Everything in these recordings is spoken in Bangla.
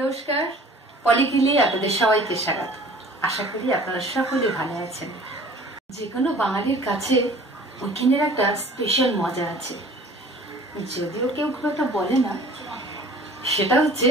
নমস্কার, পলিকিলে আপনাদের সবাইকে স্বাগত। আশা করি আপনারা সকলে ভালো আছেন। যে কোনো বাঙালির কাছে উইকেন্ডের একটা স্পেশাল মজা আছে, যদিও কেউ খুব একটা বলে না। সেটা হচ্ছে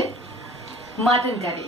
মাটন কারি।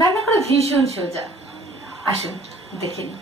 রান্না করা ভীষণ সোজা, আসুন দেখে নিন।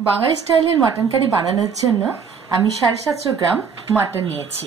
বাঙালি স্টাইলের মাটন কারি বানানোর জন্য আমি 750 গ্রাম মাটন নিয়েছি।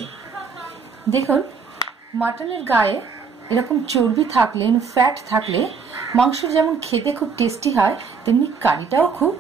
দেখুন, মাটনের গায়ে এরকম চর্বি থাকলে, ফ্যাট থাকলে মাংস যেমন খেতে খুব টেস্টি হয়, তেমনি কারিটাও খুব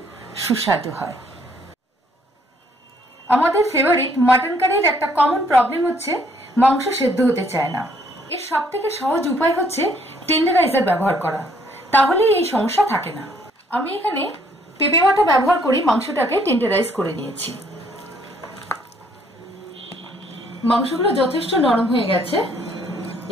সুস্বাদু হয়। আমাদের ফেভারিট মাটন কারির একটা কমন প্রবলেম হচ্ছে মাংস সেদ্ধ হতে চায় না। এর সব থেকে সহজ উপায় হচ্ছে টেন্ডারাইজার ব্যবহার করা, তাহলে এই সমস্যা থাকে না। আমি এখানে পেঁপে বাটা ব্যবহার করি মাংসটাকে টেন্ডারাইজ করে নিয়েছি। মাংসগুলো যথেষ্ট নরম হয়ে গেছে।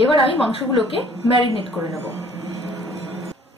এবার আমি মাংসগুলোকে ম্যারিনেট করে নেব।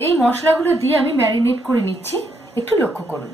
এই মশলাগুলো দিয়ে আমি ম্যারিনেট করে নিচ্ছি, একটু লক্ষ্য করুন।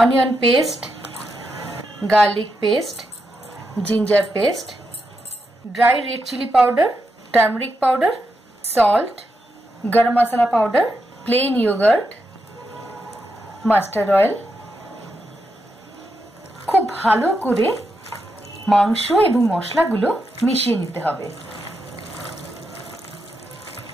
Onion paste, garlic paste, ginger paste, dry red chilli powder, turmeric powder, salt, garam masala powder, plain yogurt, mustard oil. খুব ভালো করে মাংস এবং মশলাগুলো মিশিয়ে নিতে হবে।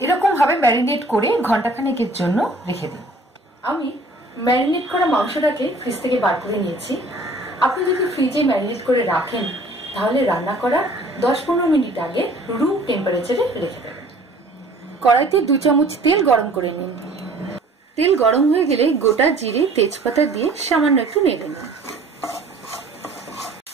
এরকম ভাবে ম্যারিনেট করে ঘন্টাখানেকের জন্য রেখে দিন। আমি ম্যারিনেট করা মাংসটাকে ফ্রিজ থেকে বার করে নিয়েছি। আপনি যদি ফ্রিজে ম্যারিনেট করে রাখেন, তাহলে রান্না করার 10-15 মিনিট আগে রুম টেম্পারেচারে রেখে দেবেন। কড়াইতে 2 চামচ তেল গরম করে নিন। তেল গরম হয়ে গেলে গোটা জিরে, তেজপাতা দিয়ে সামান্য একটু নেড়ে নিন।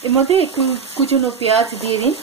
এর মধ্যে একটু কুচনো পেঁয়াজ দিয়ে দিন।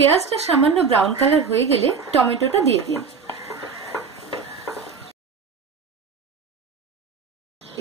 পেঁয়াজটা সামান্য ব্রাউন কালার হয়ে গেলে টমেটোটা দিয়ে দিন।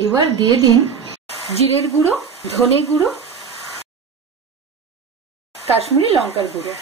এবার দিয়ে দিন জিরের গুঁড়ো, ধনে গুঁড়ো, কাশ্মীরি লঙ্কার গুঁড়ো।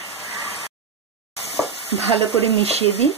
ভালো করে মিশিয়ে দিন।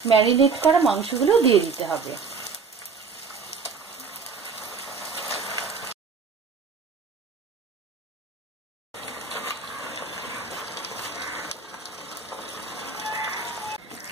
ম্যারিনেট করা মাংসগুলো দিয়ে দিতে হবে।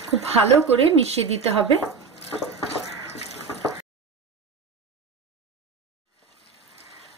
খুব ভালো করে মিশিয়ে দিতে হবে।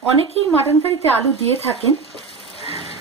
অনেকেই মাটন কারিতে আলু দিয়ে থাকেন,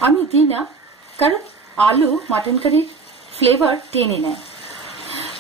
আমি দিই না, কারণ আলু মাটন কারির ফ্লেভার টেনে নেয়।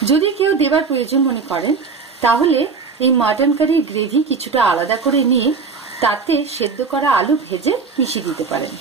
যদি কেউ দেবার প্রয়োজন মনে করেন, তাহলে এই মাটন কারির গ্রেভি কিছুটা আলাদা করে নিয়ে তাতে সেদ্ধ করা আলু ভেজে মিশিয়ে দিতে পারেন।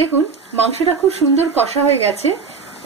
দেখুন, মাংসটা খুব সুন্দর কষা হয়ে গেছে,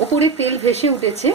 উপরে তেল ভেসে উঠেছে।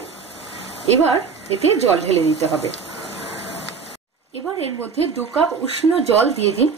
এবার এতে জল ঢেলে দিতে হবে। এবার এর মধ্যে 2 কাপ উষ্ণ জল দিয়ে দিন।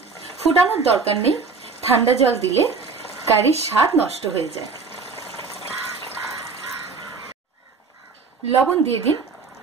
ফোটানোর দরকার নেই, ঠান্ডা জল দিলে কারির স্বাদ নষ্ট হয়ে যায়। লবণ দিয়ে দিন,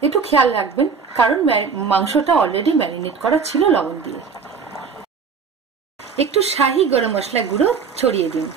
একটু খেয়াল রাখবেন, কারণ মাংসটা অলরেডি ম্যারিনেট করা ছিল লবণ দিয়ে। একটু শাহি গরম মশলা গুঁড়ো ছড়িয়ে দিন।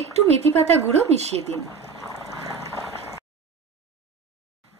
একটু মেথি পাতা গুঁড়ো মিশিয়ে দিন।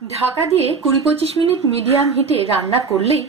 ঢাকা দিয়ে 20-25 মিনিট মিডিয়াম হিটে রান্না করলেই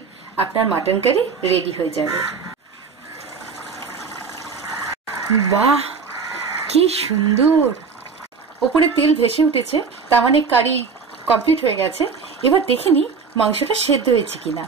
আপনার মাটন কারি রেডি হয়ে যাবে। বাহ, কি সুন্দর! উপরে তেল ভেসে উঠেছে, তার মানে কারি কমপ্লিট হয়ে গেছে। এবার দেখে নি মাংসটা সেদ্ধ হয়েছে কিনা।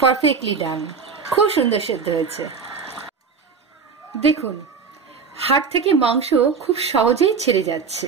পারফেক্টলি ডান, খুব সুন্দর সেদ্ধ হয়েছে। দেখুন, হাড় থেকে মাংস খুব সহজেই ছেড়ে যাচ্ছে।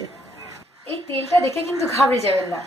এই তেলটা দেখে কিন্তু ঘাবড়ে যাবেন না,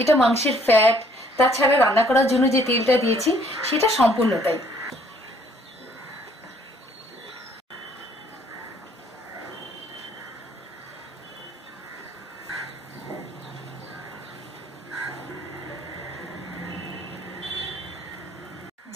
এটা মাংসের ফ্যাট। তাছাড়া রান্না করার জন্য যে তেলটা দিয়েছি সেটা সম্পূর্ণটাই।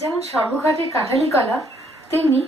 যেমন সর্বঘাটের কাঁঠালি কলা, তেমনি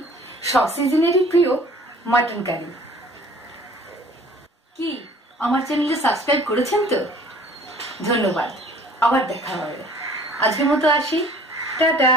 সব সিজনেরই প্রিয় মাটন কারি। কি আমার চ্যানেলে সাবস্ক্রাইব করেছেন তো? ধন্যবাদ, আবার দেখা হবে। আজকের মতো আসি, টাটা।